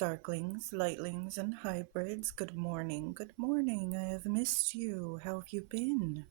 Darklings, lightlings, and hybrids, good morning. Good morning. I have missed you. How have you been?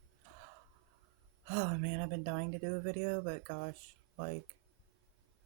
Oh man, I've been dying to do a video, but gosh, I've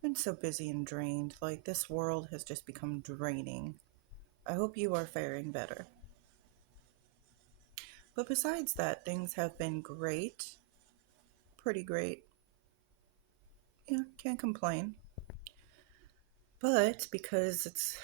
been so busy and drained. This world has just become draining. I hope you are faring better. But besides that, things have been great. Pretty great. Yeah, can't complain. But because it's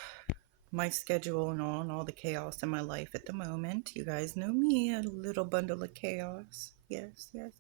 my schedule and all the chaos in my life at the moment, you guys know me, a little bundle of chaos. Yes, yes.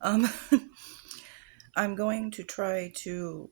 Um, I'm going to try to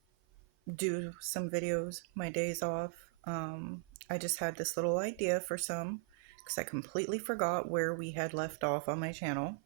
do some videos my days off. I just had this little idea for some because I completely forgot where we had left off on my channel.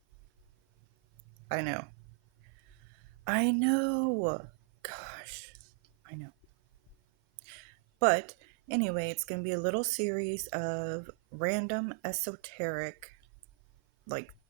I know. I know. Gosh, I know. But anyway, it's going to be a little series of random esoteric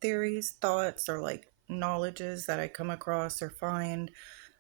theories, thoughts, or knowledges that I come across or find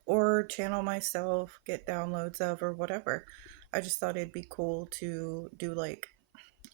or channel myself, get downloads of, or whatever. I just thought it'd be cool to do I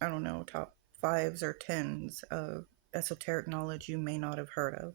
don't know, top fives or tens of esoteric knowledge you may not have heard of.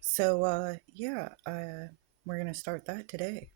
So, we're going to start that today,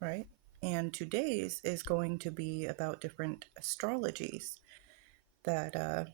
right? And today's is going to be about different astrologies that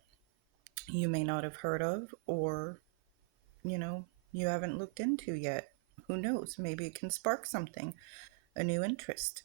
you may not have heard of or, you haven't looked into yet. Who knows? Maybe it can spark something, a new interest.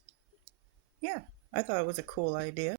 Yeah, I thought it was a cool idea.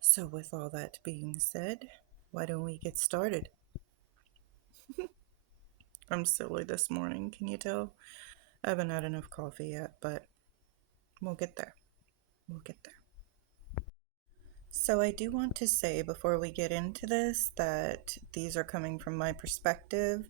So, with all that being said, why don't we get started? I'm silly this morning, can you tell? I haven't had enough coffee yet, but we'll get there. We'll get there. So, I do want to say before we get into this that these are coming from my perspective.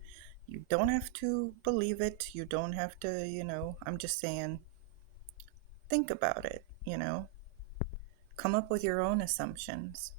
You don't have to believe it. You don't have to, I'm just saying, think about it. Come up with your own assumptions.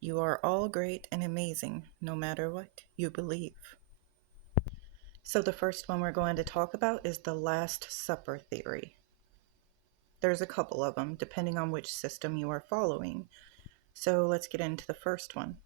You are all great and amazing, no matter what you believe. So, the first one we're going to talk about is the Last Supper theory. There's a couple of them, depending on which system you are following. So, let's get into the first one.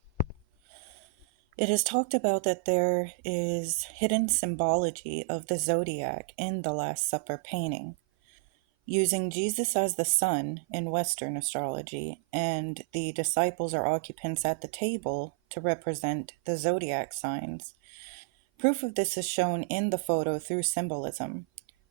It is talked about that there is hidden symbology of the zodiac in the Last Supper painting, using Jesus as the sun in Western astrology, and the disciples are occupants at the table to represent the zodiac signs. Proof of this is shown in the photo through symbolism.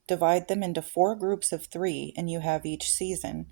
Divide them into 4 groups of 3 and you have each season,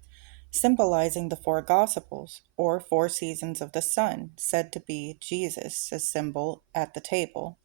symbolizing the 4 Gospels, or 4 seasons of the sun, said to be Jesus' symbol at the table.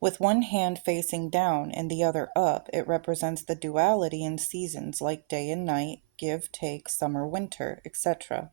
With one hand facing down and the other up, it represents the duality in seasons like day and night, give, take, summer, winter, etc.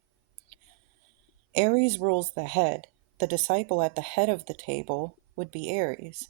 Aries rules the head. The disciple at the head of the table would be Aries.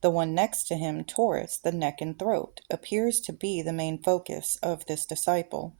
The one next to him, Taurus, the neck and throat, appears to be the main focus of this disciple.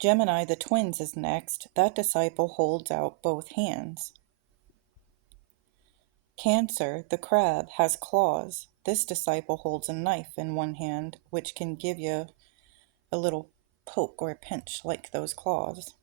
Gemini, the twins, is next. That disciple holds out both hands. Cancer, the crab, has claws. This disciple holds a knife in one hand, which can give you a little poke or pinch like those claws.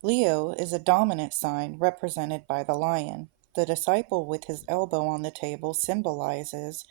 Leo is a dominant sign represented by the lion. The disciple with his elbow on the table symbolizes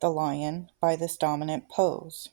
the lion by this dominant pose.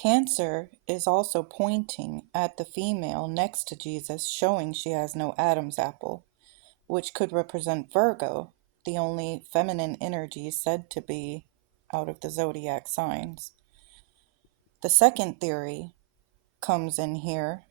Cancer is also pointing at the female next to Jesus, showing she has no Adam's apple, which could represent Virgo, the only feminine energy said to be out of the zodiac signs. The second theory comes in here.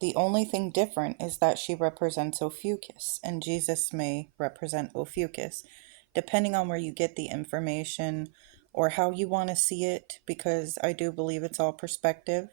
The only thing different is that she represents Ophiuchus, and Jesus may represent Ophiuchus, depending on where you get the information or how you want to see it, because I do believe it's all perspective.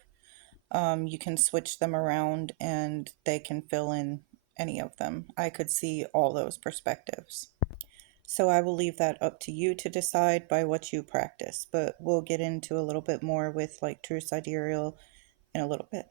You can switch them around and they can fill in any of them. I could see all those perspectives. So I will leave that up to you to decide by what you practice, but we'll get into a little bit more with true sidereal in a little bit.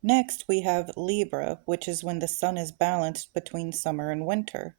Next, we have Libra, which is when the sun is balanced between summer and winter.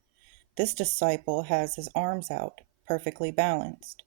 This disciple has his arms out, perfectly balanced.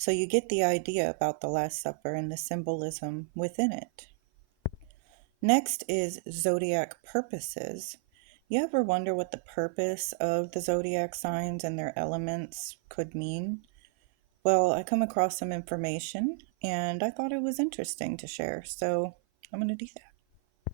So you get the idea about the Last Supper and the symbolism within it. Next is zodiac purposes. You ever wonder what the purpose of the zodiac signs and their elements could mean? Well, I come across some information and I thought it was interesting to share, so I'm going to do that.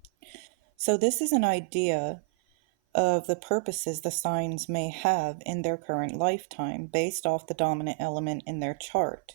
So, this is an idea of the purposes the signs may have in their current lifetime based off the dominant element in their chart.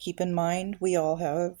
Keep in mind, we all have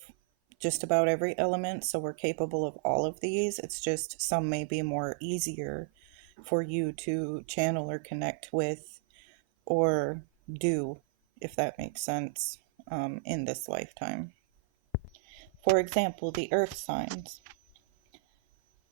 just about every element, so we're capable of all of these. It's just some may be more easier for you to channel or connect with or do, if that makes sense, in this lifetime. For example, the earth signs.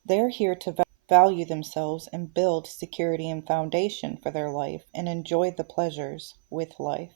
They're here to value themselves and build security and foundation for their life and enjoy the pleasures with life,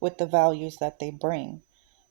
with the values that they bring.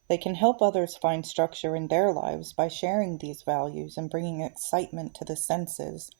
They can help others find structure in their lives by sharing these values and bringing excitement to the senses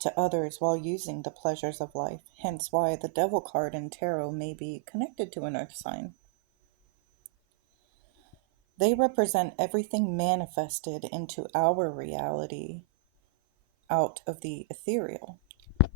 to others while using the pleasures of life. Hence why the devil card in tarot may be connected to an earth sign. They represent everything manifested into our reality out of the ethereal.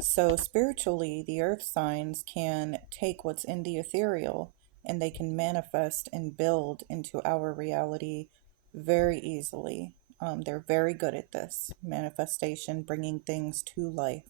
So, spiritually, the earth signs can take what's in the ethereal and they can manifest and build into our reality very easily. They're very good at this manifestation, bringing things to life.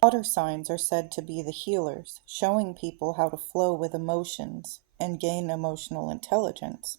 Water signs are said to be the healers, showing people how to flow with emotions and gain emotional intelligence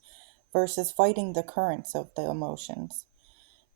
versus fighting the currents of the emotions.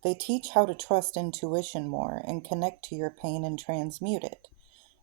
They teach how to trust intuition more and connect to your pain and transmute it,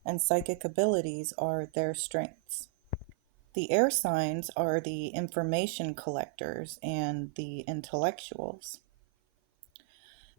and psychic abilities are their strengths. The air signs are the information collectors and the intellectuals.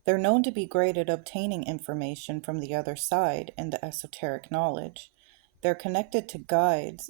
They're known to be great at obtaining information from the other side and the esoteric knowledge. They're connected to guides,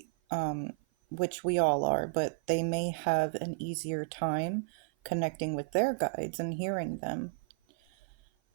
which we all are, but they may have an easier time connecting with their guides and hearing them.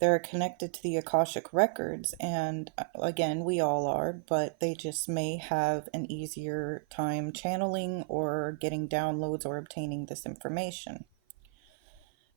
They're connected to the Akashic records, and again, we all are, but they just may have an easier time channeling or getting downloads or obtaining this information.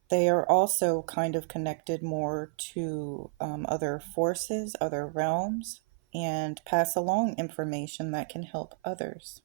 They are also kind of connected more to other forces, other realms, and pass along information that can help others.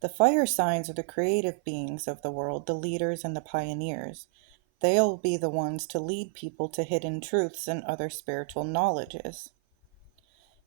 The fire signs are the creative beings of the world, the leaders and the pioneers. They'll be the ones to lead people to hidden truths and other spiritual knowledges.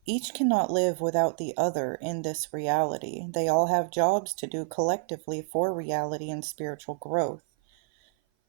Each cannot live without the other in this reality. They all have jobs to do collectively for reality and spiritual growth.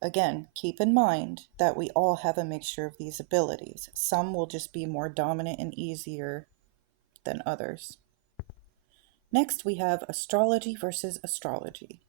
Again, keep in mind that we all have a mixture of these abilities. Some will just be more dominant and easier than others. Next, we have astrology versus astrology.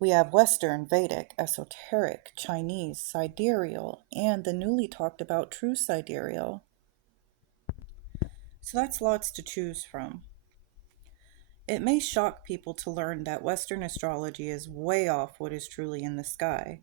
We have Western, Vedic, Esoteric, Chinese, Sidereal, and the newly talked about true Sidereal. So that's lots to choose from. It may shock people to learn that Western astrology is way off what is truly in the sky,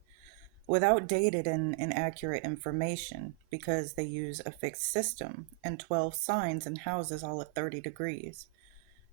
with outdated and inaccurate information because they use a fixed system and 12 signs and houses all at 30 degrees.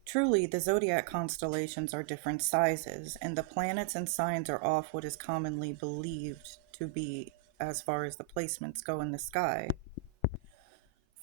Truly, the zodiac constellations are different sizes, and the planets and signs are off what is commonly believed to be as far as the placements go in the sky.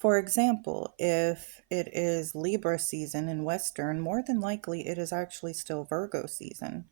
For example, if it is Libra season in Western, more than likely it is actually still Virgo season,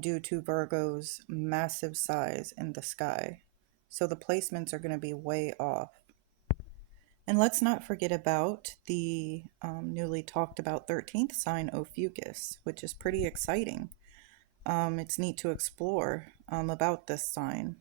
due to Virgo's massive size in the sky. So the placements are going to be way off. And let's not forget about the newly talked about 13th sign Ophiuchus, which is pretty exciting. It's neat to explore about this sign.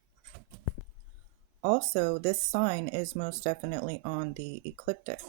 Also, this sign is most definitely on the ecliptic.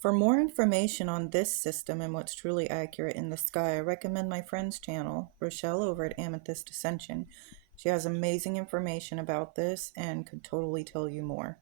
For more information on this system and what's truly accurate in the sky, I recommend my friend's channel, Rochelle, over at Amethyst Ascension. She has amazing information about this and could totally tell you more.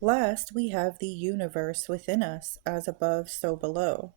Last, we have the universe within us, as above, so below.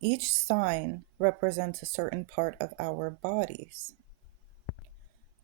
Each sign represents a certain part of our bodies.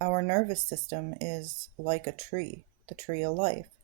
Our nervous system is like a tree, the tree of life.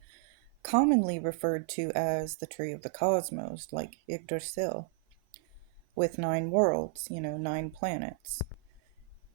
commonly referred to as the tree of the cosmos, like Yggdrasil, with 9 worlds, 9 planets.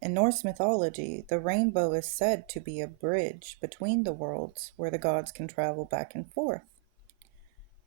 In Norse mythology, the rainbow is said to be a bridge between the worlds where the gods can travel back and forth.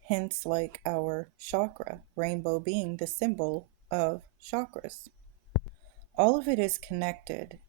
Hence, like our chakra, rainbow being the symbol of chakras. All of it is connected,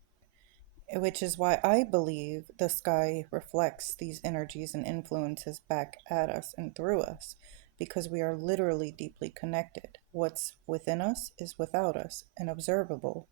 which is why I believe the sky reflects these energies and influences back at us and through us, because we are literally deeply connected. What's within us is without us and observable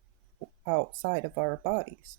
outside of our bodies,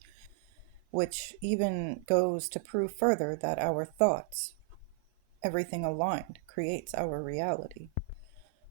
which even goes to prove further that our thoughts, everything aligned, creates our reality.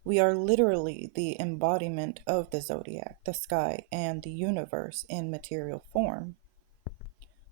We are literally the embodiment of the zodiac, the sky, and the universe in material form.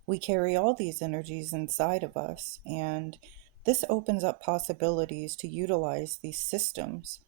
We carry all these energies inside of us, and this opens up possibilities to utilize these systems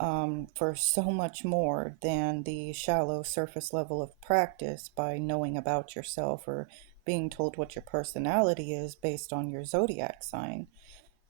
for so much more than the shallow surface level of practice by knowing about yourself or being told what your personality is based on your zodiac sign.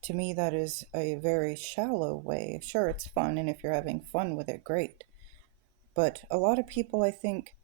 To me, that is a very shallow way. Sure, it's fun, and if you're having fun with it, great. But a lot of people, I think,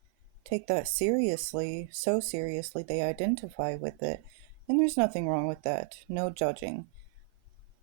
take that seriously, so seriously they identify with it. And there's nothing wrong with that. No judging.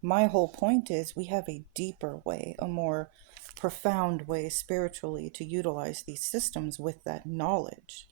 My whole point is we have a deeper way, a more profound way spiritually to utilize these systems with that knowledge.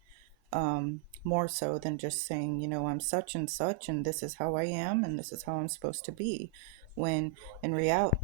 More so than just saying, I'm such and this is how I am and this is how I'm supposed to be. When in reality,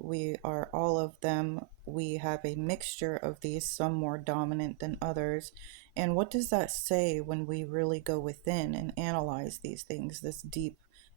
we are all of them. We have a mixture of these, some more dominant than others. And what does that say when we really go within and analyze these things, this deep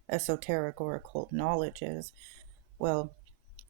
esoteric or occult knowledge is? Well,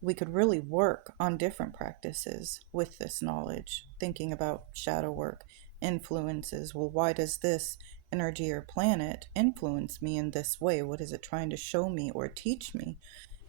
we could really work on different practices with this knowledge, thinking about shadow work, influences. Well, why does this energy or planet influence me in this way? What is it trying to show me or teach me?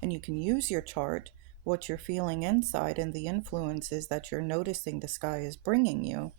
And you can use your chart, what you're feeling inside, and the influences that you're noticing the sky is bringing you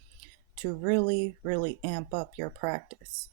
to really, really amp up your practice.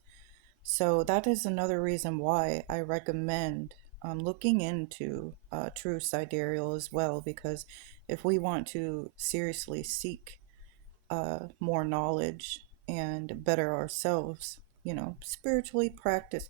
So, that is another reason why I recommend looking into true sidereal as well, because if we want to seriously seek more knowledge and better ourselves, spiritually practice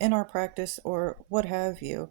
in our practice or what have you,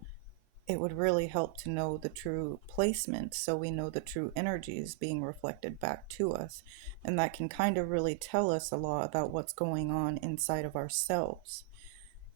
it would really help to know the true placement so we know the true energies being reflected back to us. And that can kind of really tell us a lot about what's going on inside of ourselves.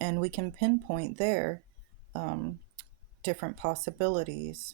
And we can pinpoint there um, different possibilities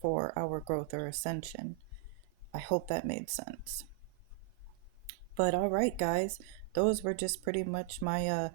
for our growth or ascension. I hope that made sense. But all right, guys, those were just pretty much my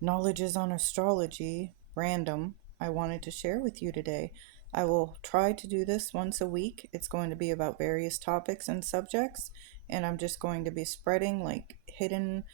knowledges on astrology, random, I wanted to share with you today. I will try to do this once a week. It's going to be about various topics and subjects, and I'm just going to be spreading like hidden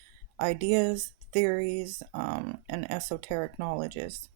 ideas, theories, and esoteric knowledges.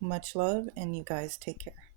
Much love, and you guys take care.